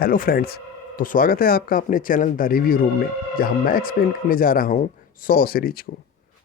Hello friends. तो स्वागत है आपका अपने चैनल द रिव्यू रूम में, जहां मैं एक्सप्लेन करने जा रहा हूं 100 सीरीज को।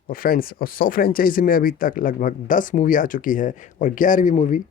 और फ्रेंड्स, और 100 फ्रेंचाइजी में अभी तक लगभग 10 मूवी आ चुकी है और 11वीं मूवी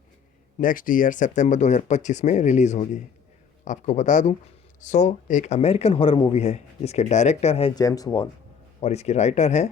नेक्स्ट ईयर सितंबर 2025 में रिलीज़ होगी। आपको बता दूं, 100 एक अमेरिकन हॉरर मूवी है जिसके डायरेक्टर हैं जेम्स वॉन और इसके राइटर हैं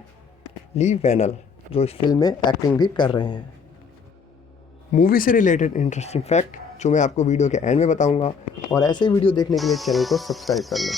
ली वेनल, जो इस फिल्म में एक्टिंग भी कर रहे हैं। मूवी से रिलेटेड इंटरेस्टिंग फैक्ट जो मैं आपको वीडियो के एंड में बताऊंगा, और ऐसे वीडियो देखने के लिए चैनल को सब्सक्राइब कर लें।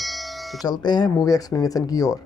तो चलते हैं मूवी एक्सप्लेनेशन की ओर।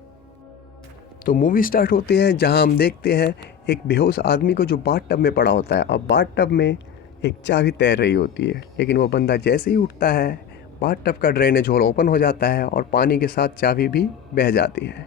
तो मूवी स्टार्ट होती है जहां हम देखते हैं एक बेहोश आदमी को जो बाथ टब में पड़ा होता है, और बाथ टब में एक चाबी तैर रही होती है। लेकिन वो बंदा जैसे ही उठता है, बाथ टब का ड्रेनेज होल ओपन हो जाता है और पानी के साथ चाबी भी बह जाती है।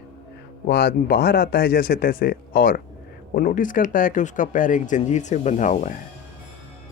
वह आदमी बाहर आता है जैसे तैसे, और वो नोटिस करता है कि उसका पैर एक जंजीर से बंधा हुआ है।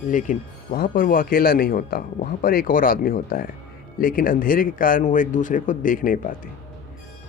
लेकिन वहाँ पर वो अकेला नहीं होता, वहाँ पर एक और आदमी होता है। लेकिन अंधेरे के कारण वो एक दूसरे को देख नहीं पाते,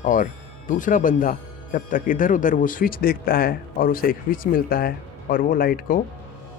और दूसरा बंदा जब तक इधर उधर वो स्विच देखता है और उसे एक स्विच मिलता है और वो लाइट को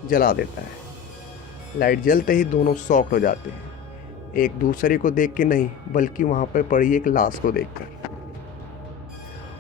जला देता है। लाइट जलते ही दोनों शॉक्ड हो जाते हैं, एक दूसरे को देख के नहीं बल्कि वहाँ पर पड़ी एक लाश को देखकर।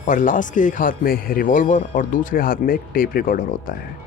और लाश के एक हाथ में रिवॉल्वर और दूसरे हाथ में एक टेप रिकॉर्डर होता है,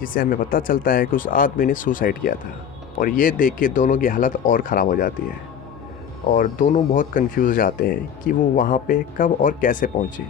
जिससे हमें पता चलता है कि उस आदमी ने सुसाइड किया था। और ये देख के दोनों की हालत और ख़राब हो जाती है, और दोनों बहुत कंफ्यूज हो जाते हैं कि वो वहाँ पे कब और कैसे पहुँचे।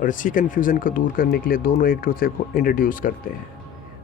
और इसी कन्फ्यूज़न को दूर करने के लिए दोनों एक दूसरे को इंट्रोड्यूस करते हैं।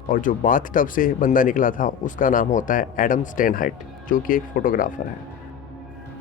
और जो बाथ टब से बंदा निकला था उसका नाम होता है एडम स्टेनहाइट, जो कि एक फ़ोटोग्राफ़र है।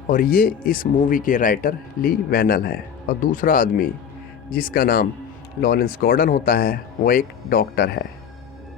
और ये इस मूवी के राइटर ली वेनल है। और दूसरा आदमी जिसका नाम लॉरेंस गॉर्डन होता है, वो एक डॉक्टर है।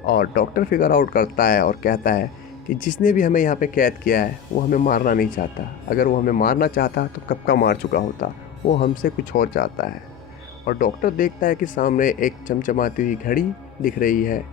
और डॉक्टर फिगर आउट करता है और कहता है कि जिसने भी हमें यहाँ पे कैद किया है वो हमें मारना नहीं चाहता। अगर वो हमें मारना चाहता तो कब का मार चुका होता। वो हमसे कुछ और चाहता है। और डॉक्टर देखता है कि सामने एक चमचमाती हुई घड़ी दिख रही है।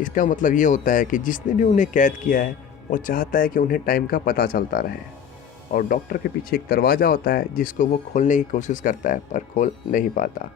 इसका मतलब ये होता है कि जिसने भी उन्हें कैद किया है वो चाहता है कि उन्हें टाइम का पता चलता रहे। और डॉक्टर के पीछे एक दरवाज़ा होता है जिसको वो खोलने की कोशिश करता है पर खोल नहीं पाता।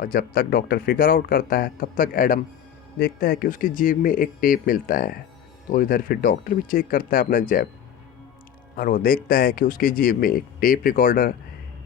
और जब तक डॉक्टर फिगर आउट करता है तब तक एडम देखता है कि उसकी जेब में एक टेप मिलता है। तो इधर फिर डॉक्टर भी चेक करता है अपना जेब, और वो देखता है कि उसकी जेब में एक टेप रिकॉर्डर,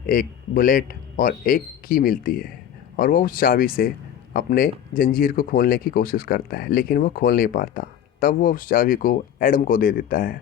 एक बुलेट और एक की मिलती है। और वो उस चाबी से अपने जंजीर को खोलने की कोशिश करता है, लेकिन वो खोल नहीं पाता। तब वो उस चाबी को एडम को दे देता है,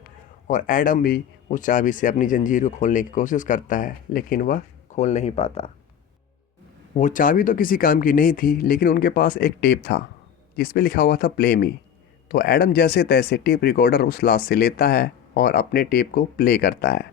और एडम भी उस चाबी से अपनी जंजीर को खोलने की कोशिश करता है, लेकिन वह खोल नहीं पाता। वो चाबी तो किसी काम की नहीं थी, लेकिन उनके पास एक टेप था जिस पे लिखा हुआ था प्ले मी। तो एडम जैसे तैसे टेप रिकॉर्डर उस लाश से लेता है और अपने टेप को प्ले करता है,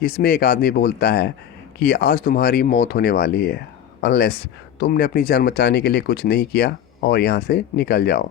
जिसमें एक आदमी बोलता है कि आज तुम्हारी मौत होने वाली है, अनलेस तुमने अपनी जान बचाने के लिए कुछ नहीं किया और यहाँ से निकल जाओ।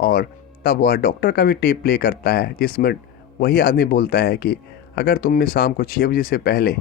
और तब वह डॉक्टर का भी टेप प्ले करता है, जिसमें वही आदमी बोलता है कि अगर तुमने शाम को 6 बजे से पहले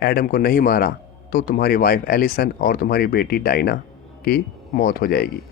एडम को नहीं मारा तो तुम्हारी वाइफ एलिसन और तुम्हारी बेटी डायना की मौत हो जाएगी।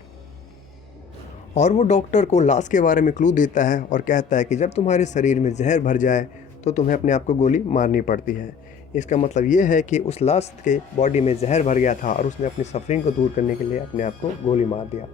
और वो डॉक्टर को लाश के बारे में क्लू देता है और कहता है कि जब तुम्हारे शरीर में जहर भर जाए तो तुम्हें अपने आप को गोली मारनी पड़ती है। इसका मतलब ये है कि उस लाश के बॉडी में जहर भर गया था और उसने अपनी सफरिंग को दूर करने के लिए अपने आप को गोली मार दिया।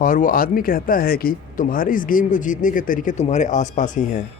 और वो आदमी कहता है कि तुम्हारे इस गेम को जीतने के तरीके तुम्हारे आसपास ही हैं,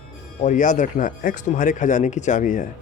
और याद रखना एक्स तुम्हारे खजाने की चाबी है।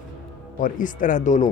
और इस तरह दोनों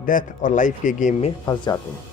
डेथ और लाइफ के गेम में फंस जाते हैं।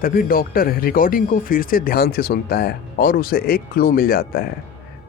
तभी डॉक्टर रिकॉर्डिंग को फिर से ध्यान से सुनता है और उसे एक क्लू मिल जाता है,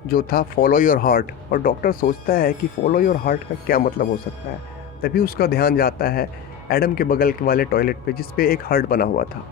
जो था फॉलो योर हार्ट। और डॉक्टर सोचता है कि फॉलो योर हार्ट का क्या मतलब हो सकता है। तभी उसका ध्यान जाता है एडम के बगल के वाले टॉयलेट पे, जिस पे एक हार्ट बना हुआ था।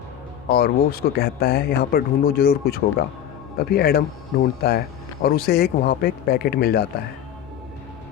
और वो उसको कहता है यहाँ पर ढूंढो, ज़रूर कुछ होगा। तभी एडम ढूंढता है और उसे एक वहाँ पे एक पैकेट मिल जाता है,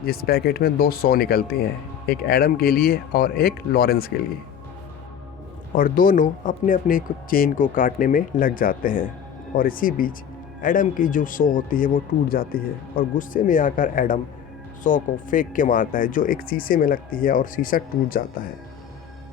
जिस पैकेट में 2 100 निकलती हैं, एक एडम के लिए और एक लॉरेंस के लिए। और दोनों अपने अपने चेन को काटने में लग जाते हैं। और इसी बीच एडम की जो सौ होती है वो टूट जाती है, और गुस्से में आकर एडम सौ को फेंक के मारता है, जो एक शीशे में लगती है और शीशा टूट जाता है।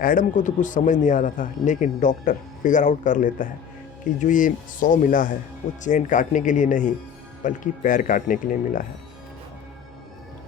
एडम को तो कुछ समझ नहीं आ रहा था, लेकिन डॉक्टर फिगर आउट कर लेता है कि जो ये 100 मिला है वो चेन काटने के लिए नहीं बल्कि पैर काटने के लिए मिला है।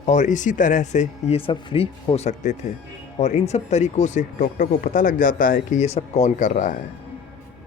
और इसी तरह से ये सब फ्री हो सकते थे। और इन सब तरीक़ों से डॉक्टर को पता लग जाता है कि ये सब कौन कर रहा है।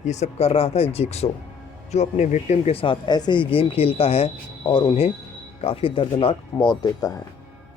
ये सब कर रहा था जिक्सो, जो अपने विक्टिम के साथ ऐसे ही गेम खेलता है और उन्हें काफ़ी दर्दनाक मौत देता है।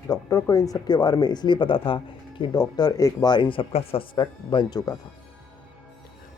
डॉक्टर को इन सब के बारे में इसलिए पता था कि डॉक्टर एक बार इन सब का सस्पेक्ट बन चुका था।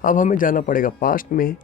अब हमें जाना पड़ेगा पास्ट में,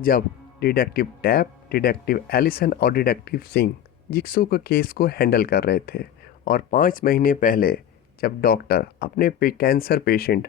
जब डिटेक्टिव टैप, डिटेक्टिव एलिसन और डिटेक्टिव सिंह जिक्सो के केस को हैंडल कर रहे थे। और 5 महीने पहले जब डॉक्टर अपने कैंसर पेशेंट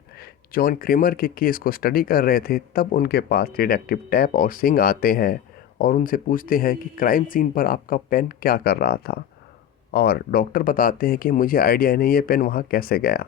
जॉन क्रेमर के केस को स्टडी कर रहे थे, तब उनके पास डिटेक्टिव टैप और सिंह आते हैं और उनसे पूछते हैं कि क्राइम सीन पर आपका पेन क्या कर रहा था। और डॉक्टर बताते हैं कि मुझे आइडिया नहीं, ये पेन वहाँ कैसे गया।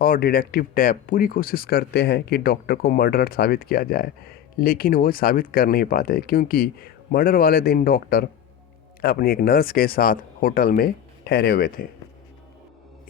और डिटेक्टिव टैप पूरी कोशिश करते हैं कि डॉक्टर को मर्डरर साबित किया जाए, लेकिन वो साबित कर नहीं पाते, क्योंकि मर्डर वाले दिन डॉक्टर अपनी एक नर्स के साथ होटल में ठहरे हुए थे।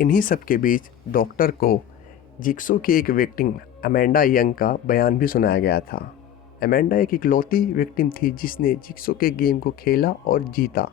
इन्हीं सब के बीच डॉक्टर को जिक्सो की एक विक्टिम अमेंडा यंग का बयान भी सुनाया गया था। अमेंडा एक इकलौती विक्टिम थी जिसने जिक्सो के गेम को खेला और जीता।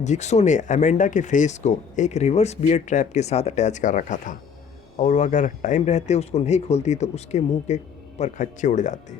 जिक्सो ने अमेंडा के फेस को एक रिवर्स बियर ट्रैप के साथ अटैच कर रखा था, और वो अगर टाइम रहते उसको नहीं खोलती तो उसके मुंह के पर खच्चे उड़ जाते।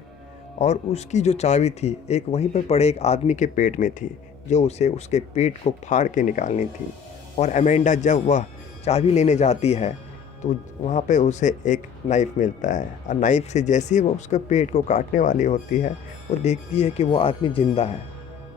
और उसकी जो चाबी थी एक वहीं पर पड़े एक आदमी के पेट में थी, जो उसे उसके पेट को फाड़ के निकालनी थी। और अमेंडा जब वह चाबी लेने जाती है तो वहाँ पे उसे एक नाइफ़ मिलता है, और नाइफ़ से जैसे ही वो उसके पेट को काटने वाली होती है, वो देखती है कि वो आदमी ज़िंदा है।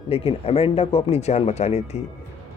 लेकिन अमेंडा को अपनी जान बचानी थी।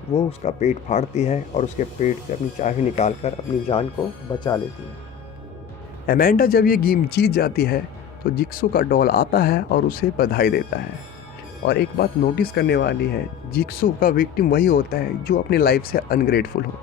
वो उसका पेट फाड़ती है और उसके पेट से अपनी चाबी निकाल कर अपनी जान को बचा लेती है। अमेंडा जब ये गेम जीत जाती है तो जिक्सो का डॉल आता है और उसे बधाई देता है। और एक बात नोटिस करने वाली है, जिक्सो का विक्टिम वही होता है जो अपनी लाइफ से अनग्रेटफुल हो।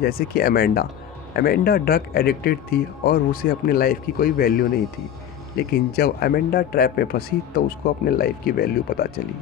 जैसे कि अमेंडा ड्रग एडिक्टेड थी और उसे अपने लाइफ की कोई वैल्यू नहीं थी, लेकिन जब अमेंडा ट्रैप में फंसी तो उसको अपने लाइफ की वैल्यू पता चली,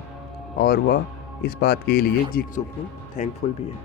और वह इस बात के लिए जिक्सो को थैंकफुल भी है।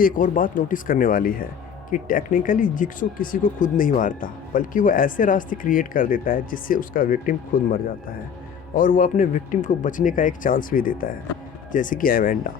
एक और बात नोटिस करने वाली है कि टेक्निकली जिक्सो किसी को खुद नहीं मारता, बल्कि वो ऐसे रास्ते क्रिएट कर देता है जिससे उसका विक्टिम खुद मर जाता है, और वो अपने विक्टिम को बचने का एक चांस भी देता है, जैसे कि अमेंडा,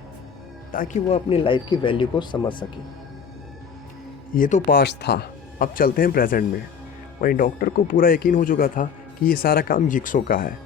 ताकि वो अपनी लाइफ की वैल्यू को समझ सके। ये तो पास्ट था, अब चलते हैं प्रेजेंट में। वहीं डॉक्टर को पूरा यकीन हो चुका था कि ये सारा काम जिक्सो का है।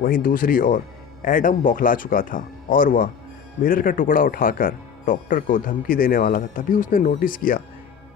वहीं दूसरी ओर एडम बौखला चुका था और वह मिरर का टुकड़ा उठाकर डॉक्टर को धमकी देने वाला था। तभी उसने नोटिस किया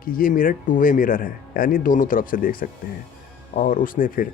कि ये मिरर 2 वे मिरर है, यानी दोनों तरफ से देख सकते हैं। और उसने फिर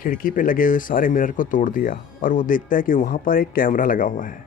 खिड़की पे लगे हुए सारे मिरर को तोड़ दिया, और वो देखता है कि वहाँ पर एक कैमरा लगा हुआ है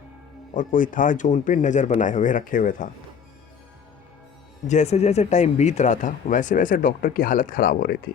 और कोई था जो उन पे नज़र बनाए हुए रखे हुए था। जैसे जैसे टाइम बीत रहा था वैसे वैसे डॉक्टर की हालत ख़राब हो रही थी,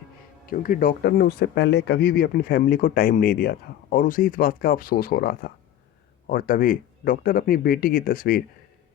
क्योंकि डॉक्टर ने उससे पहले कभी भी अपनी फैमिली को टाइम नहीं दिया था और उसे इस बात का अफसोस हो रहा था। और तभी डॉक्टर अपनी बेटी की तस्वीर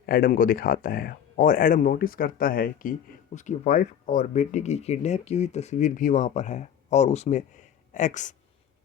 एडम को दिखाता है, और एडम नोटिस करता है कि उसकी वाइफ और बेटी की किडनैप की हुई तस्वीर भी वहाँ पर है, और उसमें एक्स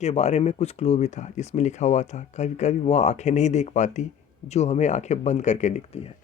के बारे में कुछ क्लू भी था, जिसमें लिखा हुआ था कभी कभी वह आंखें नहीं देख पाती जो हमें आंखें बंद करके दिखती है।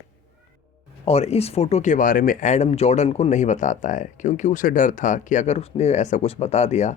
और इस फ़ोटो के बारे में एडम जॉर्डन को नहीं बताता है, क्योंकि उसे डर था कि अगर उसने ऐसा कुछ बता दिया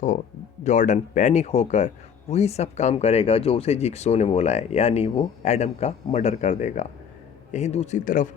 तो जॉर्डन पैनिक होकर वही सब काम करेगा जो उसे जिक्सो ने बोला है, यानी वो एडम का मर्डर कर देगा। यहीं दूसरी तरफ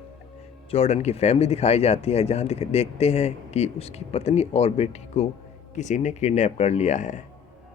जॉर्डन की फैमिली दिखाई जाती है, जहाँ देखते हैं कि उसकी पत्नी और बेटी को किसी ने किडनैप कर लिया है,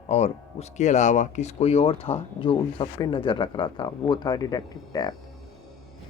और उसके अलावा कोई और था जो उन सब पे नज़र रख रहा था, वो था डिटेक्टिव टैप।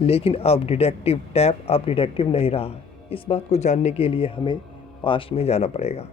लेकिन अब डिटेक्टिव टैप अब डिटेक्टिव नहीं रहा। इस बात को जानने के लिए हमें पास्ट में जाना पड़ेगा।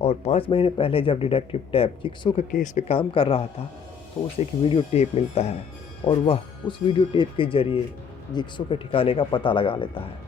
और 5 महीने पहले जब डिटेक्टिव टैप जिक्सो के केस पे काम कर रहा था तो उसे एक वीडियो टेप मिलता है, और वह उस वीडियो टेप के ज़रिए जिक्सो के ठिकाने का पता लगा लेता है।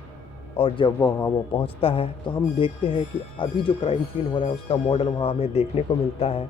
और जब वह वहाँ पहुँचता है तो हम देखते हैं कि अभी जो क्राइम सीन हो रहा है उसका मॉडल वहाँ हमें देखने को मिलता है,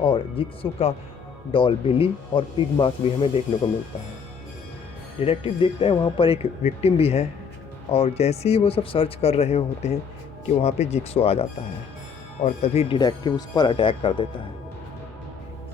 और जिक्सो का डॉल बिली और पिग मास्क भी हमें देखने को मिलता है। डिटेक्टिव देखता है वहाँ पर एक विक्टिम भी है, और जैसे ही वो सब सर्च कर रहे होते हैं कि वहाँ पे जिक्सो आ जाता है, और तभी डिटेक्टिव उस पर अटैक कर देता है।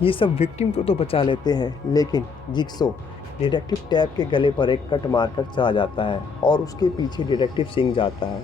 ये सब विक्टिम को तो बचा लेते हैं, लेकिन जिक्सो डिटेक्टिव टैप के गले पर एक कट मारकर चला जाता है, और उसके पीछे डिटेक्टिव सिंह जाता है,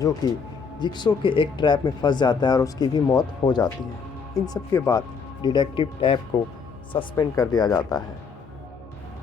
जो कि जिक्सो के एक ट्रैप में फंस जाता है और उसकी भी मौत हो जाती है। इन सब के बाद डिटेक्टिव टैप को सस्पेंड कर दिया जाता है।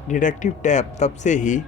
डिटेक्टिव टैप तब से ही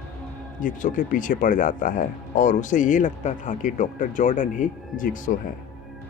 जिक्सो के पीछे पड़ जाता है, और उसे ये लगता था कि डॉक्टर जॉर्डन ही जिक्सो है,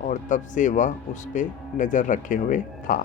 और तब से वह उस पर नज़र रखे हुए था।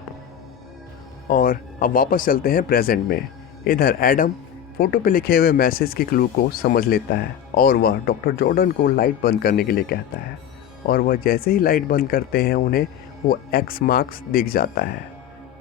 और अब वापस चलते हैं प्रेजेंट में। इधर एडम फ़ोटो पे लिखे हुए मैसेज के क्लू को समझ लेता है और वह डॉक्टर जॉर्डन को लाइट बंद करने के लिए कहता है। और वह जैसे ही लाइट बंद करते हैं उन्हें वो एक्स मार्क्स दिख जाता है।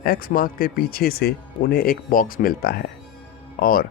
एक्स मार्क के पीछे से उन्हें एक बॉक्स मिलता है और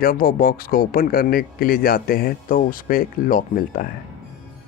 जब वो बॉक्स को ओपन करने के लिए जाते हैं तो उस पर एक लॉक मिलता है।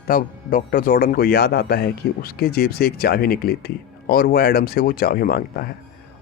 तब डॉक्टर जॉर्डन को याद आता है कि उसके जेब से एक चाबी निकली थी और वो एडम से वो चाबी मांगता है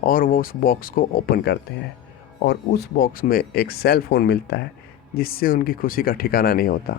और वो उस बॉक्स को ओपन करते हैं और उस बॉक्स में एक सेल फ़ोन मिलता है जिससे उनकी खुशी का ठिकाना नहीं होता।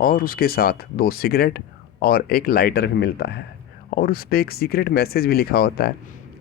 और उसके साथ 2 सिगरेट और एक लाइटर भी मिलता है और उस पर एक सीक्रेट मैसेज भी लिखा होता है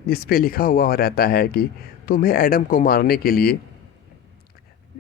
जिस पे लिखा हुआ रहता है कि तुम्हें एडम को मारने के लिए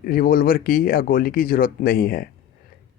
रिवॉल्वर की या गोली की ज़रूरत नहीं है।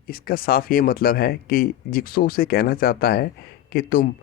इसका साफ ये मतलब है कि जिक्सो उसे कहना चाहता है कि तुम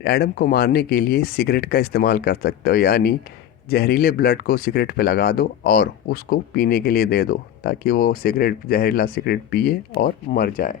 एडम को मारने के लिए सिगरेट का इस्तेमाल कर सकते हो, यानी जहरीले ब्लड को सिगरेट पे लगा दो और उसको पीने के लिए दे दो ताकि वो जहरीला सिगरेट पिए और मर जाए।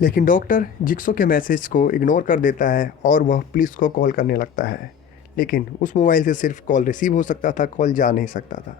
लेकिन डॉक्टर जिक्सो के मैसेज को इग्नोर कर देता है और वह पुलिस को कॉल करने लगता है, लेकिन उस मोबाइल से सिर्फ कॉल रिसीव हो सकता था, कॉल जा नहीं सकता था।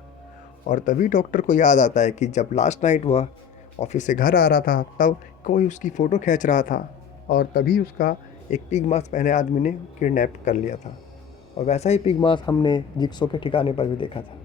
और तभी डॉक्टर को याद आता है कि जब लास्ट नाइट वह ऑफिस से घर आ रहा था तब कोई उसकी फ़ोटो खींच रहा था और तभी उसका एक पिग मास्क पहने आदमी ने किडनैप कर लिया था। और वैसा ही पिग मास्क हमने जिक्सो के ठिकाने पर भी देखा था।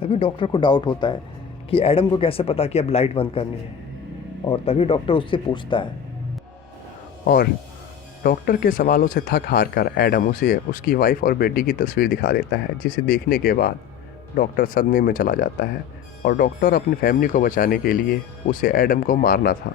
तभी डॉक्टर को डाउट होता है कि एडम को कैसे पता कि अब लाइट बंद करनी है। और तभी डॉक्टर उससे पूछता है और डॉक्टर के सवालों से थक हार कर एडम उसे उसकी वाइफ और बेटी की तस्वीर दिखा देता है, जिसे देखने के बाद डॉक्टर सदमे में चला जाता है। और डॉक्टर अपनी फैमिली को बचाने के लिए उसे एडम को मारना था।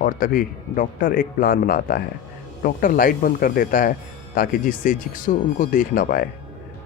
और तभी डॉक्टर एक प्लान बनाता है। डॉक्टर लाइट बंद कर देता है ताकि जिससे जिक्सो उनको देख ना पाए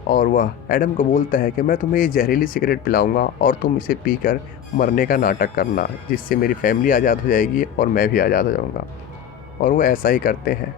और वह एडम को बोलता है कि मैं तुम्हें ये जहरीली सिगरेट पिलाऊंगा और तुम इसे पीकर मरने का नाटक करना, जिससे मेरी फैमिली आज़ाद हो जाएगी और मैं भी आज़ाद हो जाऊंगा। और वो ऐसा ही करते हैं।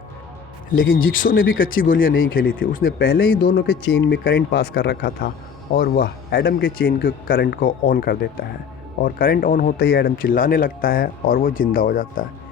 लेकिन जिक्सो ने भी कच्ची गोलियां नहीं खेली थी। उसने पहले ही दोनों के चेन में करंट पास कर रखा था और वह एडम के चेन के करंट को ऑन कर देता है और करंट ऑन होते ही एडम चिल्लाने लगता है और वो जिंदा हो जाता है।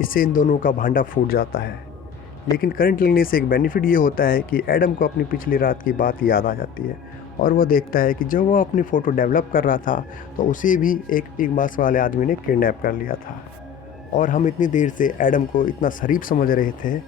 इससे इन दोनों का भांडा फूट जाता है। लेकिन करंट लगने से एक बेनिफिट ये होता है कि एडम को अपनी पिछली रात की बात याद आ जाती है और वह देखता है कि जब वह अपनी फ़ोटो डेवलप कर रहा था तो उसे भी एक पिग मास्क वाले आदमी ने किडनैप कर लिया था। और हम इतनी देर से एडम को इतना शरीफ समझ रहे थे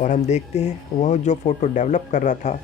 और हम देखते हैं वह जो फ़ोटो डेवलप कर रहा था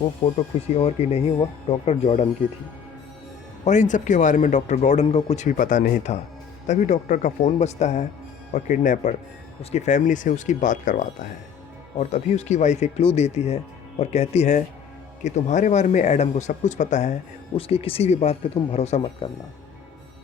वो फ़ोटो किसी और की नहीं, वह डॉक्टर जॉर्डन की थी। और इन सब के बारे में डॉक्टर गॉर्डन को कुछ भी पता नहीं था। तभी डॉक्टर का फ़ोन बजता है और किडनैपर उसकी फैमिली से उसकी बात करवाता है। और तभी उसकी वाइफ एक क्लू देती है और कहती है कि तुम्हारे बारे में एडम को सब कुछ पता है, उसकी किसी भी बात पे तुम भरोसा मत करना।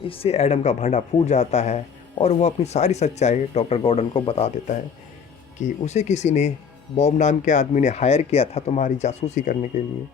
इससे एडम का भांडा फूट जाता है और वह अपनी सारी सच्चाई डॉक्टर गॉर्डन को बता देता है कि उसे किसी ने, बॉब नाम के आदमी ने हायर किया था तुम्हारी जासूसी करने के लिए।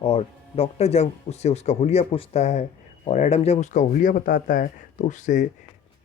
और डॉक्टर जब उससे उसका हुलिया पूछता है और एडम जब उसका हुलिया बताता है तो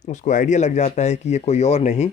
उसको आइडिया लग जाता है कि ये कोई और नहीं,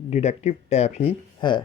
डिटेक्टिव टैप ही है।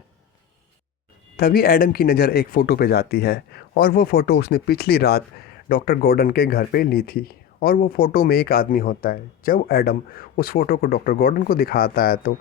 तभी एडम की नज़र एक फ़ोटो पे जाती है और वो फ़ोटो उसने पिछली रात डॉक्टर गॉर्डन के घर पे ली थी और वो फ़ोटो में एक आदमी होता है। जब एडम उस फ़ोटो को डॉक्टर गॉर्डन को दिखाता है तो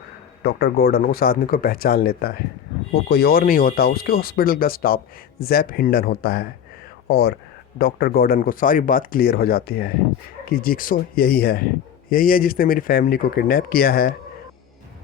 डॉक्टर गॉर्डन उस आदमी को पहचान लेता है। वो कोई और नहीं होता, उसके हॉस्पिटल का स्टाफ जैप हिंडन होता है। और डॉक्टर गॉर्डन को सारी बात क्लियर हो जाती है कि जिक्सो यही है जिसने मेरी फैमिली को किडनैप किया है।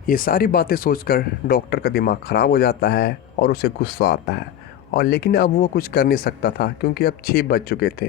ये सारी बातें सोचकर डॉक्टर का दिमाग ख़राब हो जाता है और उसे गुस्सा आता है और लेकिन अब वो कुछ कर नहीं सकता था क्योंकि अब 6 बज चुके थे।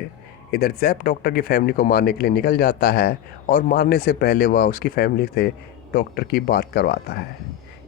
इधर जैप डॉक्टर की फैमिली को मारने के लिए निकल जाता है और मारने से पहले वह उसकी फैमिली से डॉक्टर की बात करवाता है।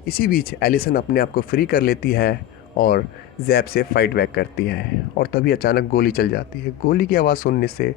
इसी बीच एलिसन अपने आप को फ्री कर लेती है और जैप से फाइट बैक करती है और तभी अचानक गोली चल जाती है। गोली की आवाज़ सुनने से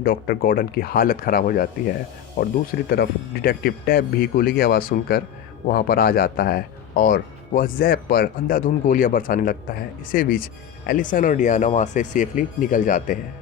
डॉक्टर गॉर्डन की हालत ख़राब हो जाती है और दूसरी तरफ डिटेक्टिव टैब भी गोली की आवाज़ सुनकर वहाँ पर आ जाता है और वह जैप पर अंधाधुंध गोलियां बरसाने लगता है। इसी बीच एलिसन और डियाना वहाँ से सेफली निकल जाते हैं।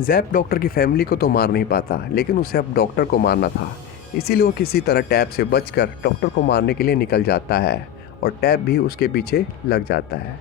जैप डॉक्टर की फैमिली को तो मार नहीं पाता लेकिन उसे अब डॉक्टर को मारना था, इसीलिए वो किसी तरह टैब से बचकर डॉक्टर को मारने के लिए निकल जाता है और टैब भी उसके पीछे लग जाता है।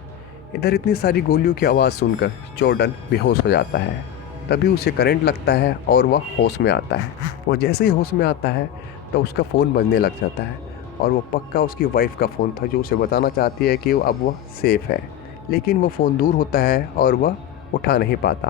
इधर इतनी सारी गोलियों की आवाज़ सुनकर जॉर्डन बेहोश हो जाता है। तभी उसे करंट लगता है और वह होश में आता है। वो जैसे ही होश में आता है तो उसका फ़ोन बजने लग जाता है और वो पक्का उसकी वाइफ का फ़ोन था जो उसे बताना चाहती है कि अब वह सेफ़ है। लेकिन वो फ़ोन दूर होता है और वह उठा नहीं पाता।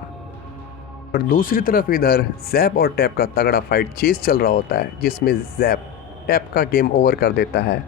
और दूसरी तरफ इधर जैप और टैप का तगड़ा फाइट चेस चल रहा होता है, जिसमें जैप टैप का गेम ओवर कर देता है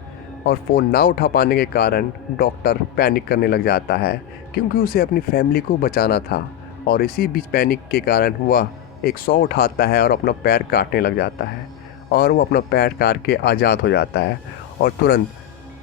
और फ़ोन ना उठा पाने के कारण डॉक्टर पैनिक करने लग जाता है, क्योंकि उसे अपनी फैमिली को बचाना था। और इसी बीच पैनिक के कारण वह एक सौ उठाता है और अपना पैर काटने लग जाता है, और वो अपना पैर काट के आज़ाद हो जाता है और तुरंत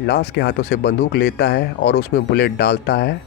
लाश के हाथों से बंदूक लेता है और उसमें बुलेट डालता है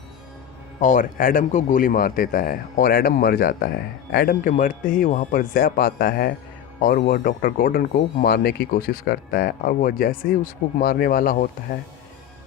और एडम को गोली मार देता है और एडम मर जाता है। एडम के मरते ही वहाँ पर जैप आता है और वह डॉक्टर गॉर्डन को मारने की कोशिश करता है, और वह जैसे ही उसको मारने वाला होता है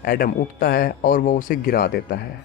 एडम उठता है और वह उसे गिरा देता है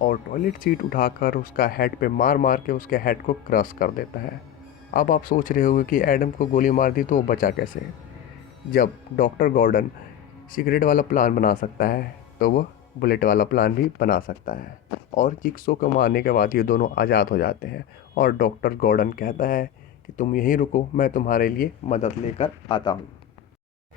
और टॉयलेट सीट उठाकर उसका हेड पे मार मार के उसके हेड को क्रश कर देता है। अब आप सोच रहे होंगे कि एडम को गोली मार दी तो वो बचा कैसे। जब डॉक्टर गॉर्डन सिगरेट वाला प्लान बना सकता है तो वह बुलेट वाला प्लान भी बना सकता है, और जिक्सो को मारने के बाद ये दोनों आज़ाद हो जाते हैं और डॉक्टर गॉर्डन कहता है कि तुम यहीं रुको, मैं तुम्हारे लिए मदद लेकर आता हूँ।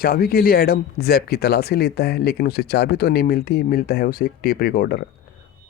चाबी के लिए एडम जैप की तलाशी लेता है, लेकिन उसे चाबी तो नहीं मिलती, मिलता है उसे एक टेप रिकॉर्डर।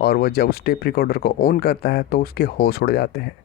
और वह जब उस टेप रिकॉर्डर को ऑन करता है तो उसके होश उड़ जाते हैं,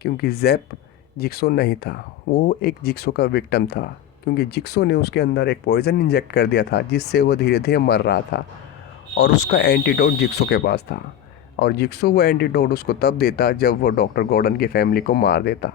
क्योंकि जैप जिक्सो नहीं था, वो एक जिक्सो का विक्टिम था, क्योंकि जिक्सो ने उसके अंदर एक पॉइज़न इंजेक्ट कर दिया था जिससे वो धीरे धीरे मर रहा था, और उसका एंटीडोट जिक्सो के पास था। और जिक्सो वो एंटीडोट उसको तब देता जब वो डॉक्टर गॉर्डन की फैमिली को मार देता।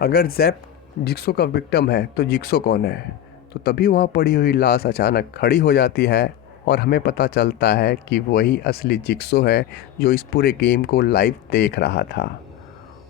अगर जैप जिक्सो का विक्टिम है तो जिक्सो कौन है? तो तभी वहाँ पड़ी हुई लाश अचानक खड़ी हो जाती है और हमें पता चलता है कि वही असली जिक्सो है जो इस पूरे गेम को लाइव देख रहा था।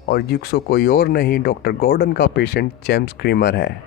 और जिक्सो कोई और नहीं, डॉक्टर गॉर्डन का पेशेंट जेम्स क्रीमर है।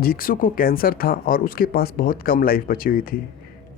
जिक्सो को कैंसर था और उसके पास बहुत कम लाइफ बची हुई थी,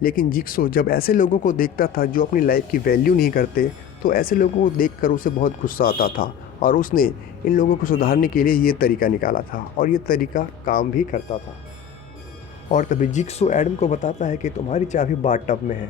लेकिन जिक्सो जब ऐसे लोगों को देखता था जो अपनी लाइफ की वैल्यू नहीं करते, तो ऐसे लोगों को देखकर उसे बहुत गुस्सा आता था, और उसने इन लोगों को सुधारने के लिए ये तरीका निकाला था, और ये तरीका काम भी करता था। और तभी जिक्सो एडम को बताता है कि तुम्हारी चाबी बाथटब में है,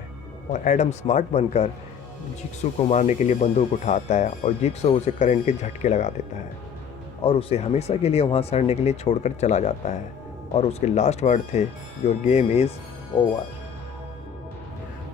और एडम स्मार्ट बनकर जिक्सो को मारने के लिए बंदूक उठाता है और जिक्सो उसे करंट के झटके लगा देता है और उसे हमेशा के लिए वहाँ सड़ने के लिए छोड़कर चला जाता है, और उसके लास्ट वर्ड थे, योर गेम इज़ ओवर।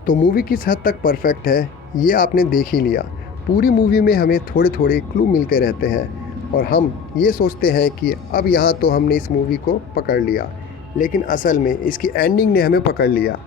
तो मूवी किस हद तक परफेक्ट है ये आपने देख ही लिया। पूरी मूवी में हमें थोड़े थोड़े क्लू मिलते रहते हैं और हम ये सोचते हैं कि अब यहाँ तो हमने इस मूवी को पकड़ लिया, लेकिन असल में इसकी एंडिंग ने हमें पकड़ लिया,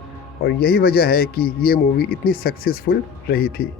और यही वजह है कि ये मूवी इतनी सक्सेसफुल रही थी।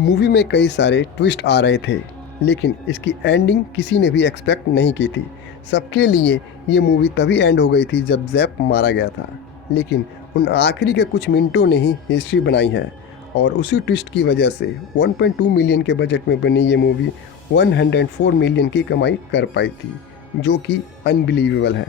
मूवी में कई सारे ट्विस्ट आ रहे थे, लेकिन इसकी एंडिंग किसी ने भी एक्सपेक्ट नहीं की थी। सबके लिए ये मूवी तभी एंड हो गई थी जब जैप मारा गया था, लेकिन उन आखिरी के कुछ मिनटों ने ही हिस्ट्री बनाई है, और उसी ट्विस्ट की वजह से 1.2 मिलियन के बजट में बनी ये मूवी 104 मिलियन की कमाई कर पाई थी, जो कि अनबिलीवेबल है।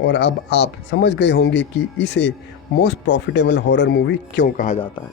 और अब आप समझ गए होंगे कि इसे मोस्ट प्रॉफिटेबल हॉरर मूवी क्यों कहा जाता है।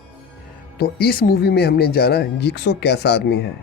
तो इस मूवी में हमने जाना जिक्सो कैसा आदमी है।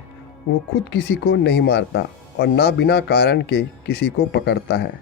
वो खुद किसी को नहीं मारता और ना बिना कारण के किसी को पकड़ता है,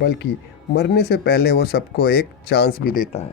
बल्कि मरने से पहले वो सबको एक चांस भी देता है,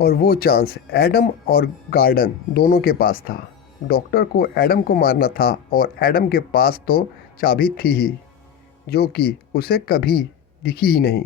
और वो चांस एडम और गार्डन दोनों के पास था। डॉक्टर को एडम को मारना था और एडम के पास तो चाबी थी ही, जो कि उसे कभी दिखी ही नहीं।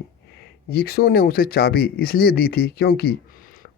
जिक्सो ने उसे चाबी इसलिए दी थी क्योंकि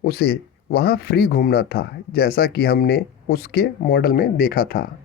उसे वहाँ फ्री घूमना था, जैसा कि हमने उसके मॉडल में देखा था,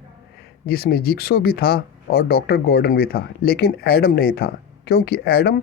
जिसमें जिक्सो भी था और डॉक्टर गॉर्डन भी था, लेकिन एडम नहीं था, क्योंकि एडम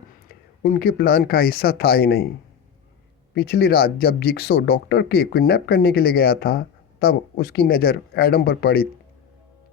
उनके प्लान का हिस्सा था ही नहीं। पिछली रात जब जिक्सो डॉक्टर के किडनैप करने के लिए गया था, तब उसकी नज़र एडम पर पड़ी,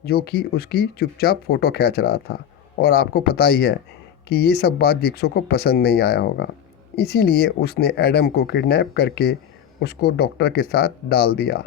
जो कि उसकी चुपचाप फ़ोटो खींच रहा था, और आपको पता ही है कि ये सब बात जिक्सो को पसंद नहीं आया होगा, इसीलिए उसने एडम को किडनैप करके उसको डॉक्टर के साथ डाल दिया।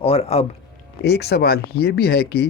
और अब एक सवाल ये भी है कि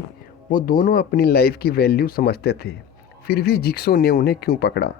वो दोनों अपनी लाइफ की वैल्यू समझते थे, फिर भी जिक्सो ने उन्हें क्यों पकड़ा?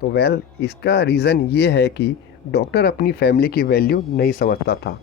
तो इसका रीज़न ये है कि डॉक्टर अपनी फैमिली की वैल्यू नहीं समझता था,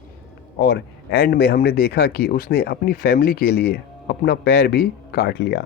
और एंड में हमने देखा कि उसने अपनी फैमिली के लिए अपना पैर भी काट लिया।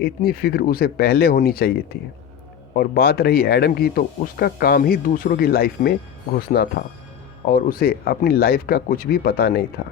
इतनी फिक्र उसे पहले होनी चाहिए थी। और बात रही एडम की, तो उसका काम ही दूसरों की लाइफ में घुसना था, और उसे अपनी लाइफ का कुछ भी पता नहीं था।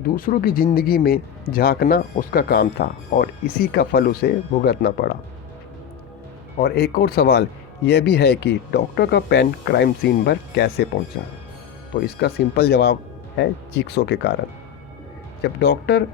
दूसरों की ज़िंदगी में झांकना उसका काम था, और इसी का फल उसे भुगतना पड़ा। और एक और सवाल यह भी है कि डॉक्टर का पेन क्राइम सीन पर कैसे पहुंचा? तो इसका सिंपल जवाब है जिक्सो के कारण। जब डॉक्टर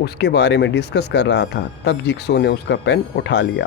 उसके बारे में डिस्कस कर रहा था, तब जिक्सो ने उसका पेन उठा लिया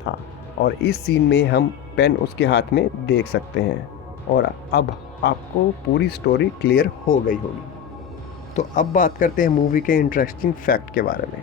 था और इस सीन में हम पेन उसके हाथ में देख सकते हैं और अब आपको पूरी स्टोरी क्लियर हो गई होगी। तो अब बात करते हैं मूवी के इंटरेस्टिंग फैक्ट के बारे में।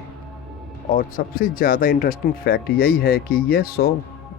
और सबसे ज़्यादा इंटरेस्टिंग फैक्ट यही है कि यह सॉ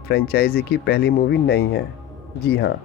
फ्रेंचाइजी की पहली मूवी नहीं है। जी हाँ,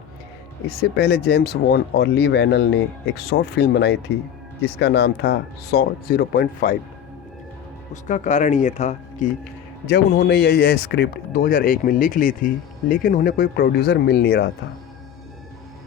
इससे पहले जेम्स वॉन और ली वैनल ने एक शॉर्ट फिल्म बनाई थी जिसका नाम था सॉ 0.5। उसका कारण ये था कि जब उन्होंने यह स्क्रिप्ट 2001 में लिख ली थी, लेकिन उन्हें कोई प्रोड्यूसर मिल नहीं रहा था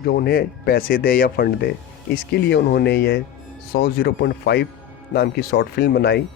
जो उन्हें पैसे दे या फंड दे। इसके लिए उन्होंने यह सॉ 0.5 नाम की शॉर्ट फिल्म बनाई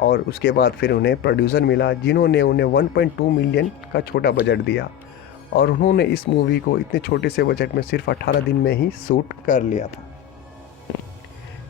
और उसके बाद फिर उन्हें प्रोड्यूसर मिला जिन्होंने उन्हें 1.2 मिलियन का छोटा बजट दिया और उन्होंने इस मूवी को इतने छोटे से बजट में सिर्फ 18 दिन में ही शूट कर लिया था।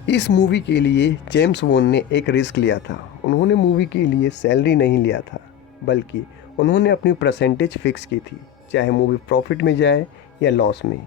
इस मूवी के लिए जेम्स वॉन ने एक रिस्क लिया था। उन्होंने मूवी के लिए सैलरी नहीं लिया था, बल्कि उन्होंने अपनी परसेंटेज फिक्स की थी, चाहे मूवी प्रॉफिट में जाए या लॉस में।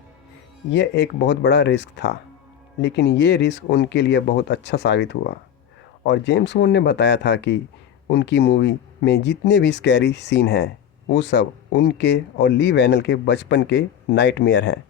यह एक बहुत बड़ा रिस्क था, लेकिन ये रिस्क उनके लिए बहुत अच्छा साबित हुआ। और जेम्स वॉन ने बताया था कि उनकी मूवी में जितने भी स्कैरी सीन हैं वो सब उनके और ली वैनल के बचपन के नाइटमेयर हैं।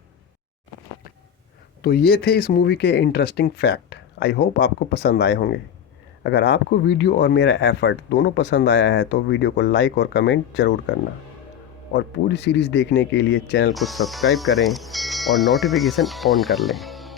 तो ये थे इस मूवी के इंटरेस्टिंग फैक्ट। आई होप आपको पसंद आए होंगे। अगर आपको वीडियो और मेरा एफर्ट दोनों पसंद आया है तो वीडियो को लाइक और कमेंट ज़रूर करना और पूरी सीरीज़ देखने के लिए चैनल को सब्सक्राइब करें और नोटिफिकेशन ऑन कर लें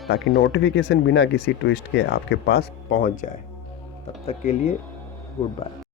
ताकि नोटिफिकेशन बिना किसी ट्विस्ट के आपके पास पहुंच जाए। तब तक के लिए गुड बाय।